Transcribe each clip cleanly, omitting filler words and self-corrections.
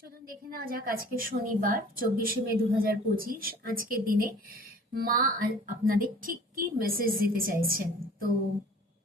চলুন দেখে নেওয়া যাক আজকে শনিবার 24শে মে 2025 আজকের দিনে মা আপনাদের ঠিক কি মেসেজ দিতে চাইছেন। তো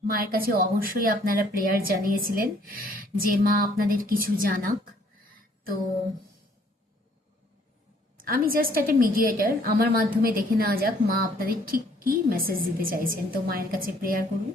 মায়ের কাছে অবশ্যই আপনারা প্রেয়ার জানিয়েছিলেন যে মা আপনাদের কিছু জানাক। তো আমি জাস্ট একটা মিডিয়েটর, আমার মাধ্যমে দেখে নেওয়া যাক মা আপনাদের ঠিক কি মেসেজ দিতে চাইছেন। তো মায়ের কাছে প্রেয়ার করুন।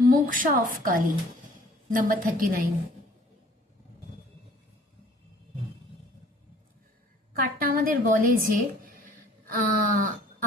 Moksha of Kali, number 39। কার্ডটা আমাদের বলে যে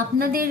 আপনাদের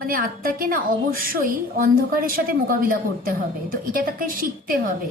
মানে আত্মাকে না অবশ্যই অন্ধকারের সাথে মোকাবিলা করতে হবে। তো এটাকে শিখতে হবে,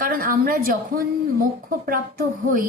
কারণ আমরা যখন মোক্ষ প্রাপ্ত হই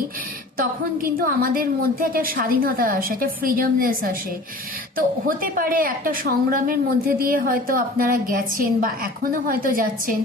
তখন কিন্তু আমাদের মধ্যে একটা স্বাধীনতা আসে, একটা ফ্রিডমনেস আসে। তো হতে পারে একটা সংগ্রামের মধ্যে দিয়ে হয়তো আপনারা গেছেন বা এখনো হয়তো যাচ্ছেন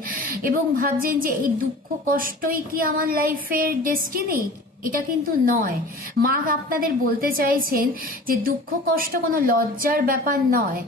এবং ভাবছেন যে এই দুঃখ কষ্টই কি আমার লাইফের ডেস্টিনি। এটা কিন্তু নয়। মা আপনাদের বলতে চাইছেন যে দুঃখ কষ্ট কোনো লজ্জার ব্যাপার নয়।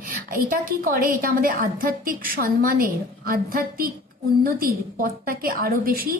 এটা কি করে, এটা আমাদের আধ্যাত্মিক সম্মানের, আধ্যাত্মিক উন্নতির পথটাকে আরো বেশি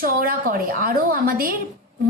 চওড়া করে, আরো আমাদের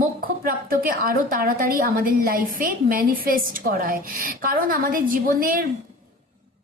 মোক্ষ প্রাপ্তকে আরো তাড়াতাড়ি আমাদের লাইফে ম্যানিফেস্ট করায়। কারণ আমাদের জীবনের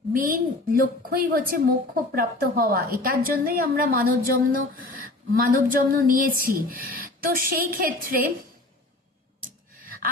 মেন লক্ষ্যই হচ্ছে মোক্ষ প্রাপ্ত হওয়া। এটার জন্যই আমরা মানব জন্ম নিয়েছি। তো সেই ক্ষেত্রে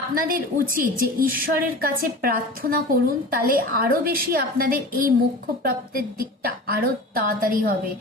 আপনাদের উচিত যে ঈশ্বরের কাছে প্রার্থনা করুন, তাহলে আরো বেশি আপনাদের এই মোক্ষ প্রাপ্তির দিকটা আরো তাড়াতাড়ি হবে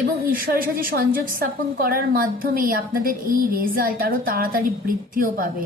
এবং ঈশ্বরের সাথে সংযোগ স্থাপন করার মাধ্যমেই আপনাদের এই রেজাল্ট আরো তাড়াতাড়ি বৃদ্ধিও পাবে।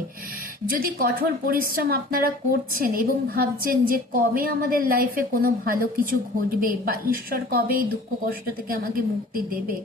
যদি কঠোর পরিশ্রম আপনারা করছেন এবং ভাবছেন যে কবে আমাদের লাইফে কোনো ভালো কিছু ঘটবে বা ঈশ্বর কবে এই দুঃখ কষ্ট থেকে আমাকে মুক্তি দেবে,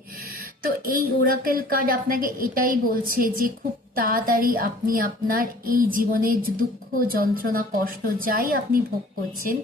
তো এই ওরাকেল কার্ড আপনাকে এটাই বলছে যে খুব তাড়াতাড়ি আপনি আপনার এই জীবনের দুঃখ যন্ত্রণা কষ্ট যাই আপনি ভোগ করছেন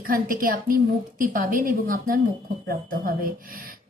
এখান থেকে আপনি মুক্তি পাবেন এবং আপনার মোক্ষ প্রাপ্ত হবে।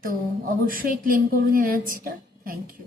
তো অবশ্যই ক্লেম করুন এনার্জিটা। Thank you.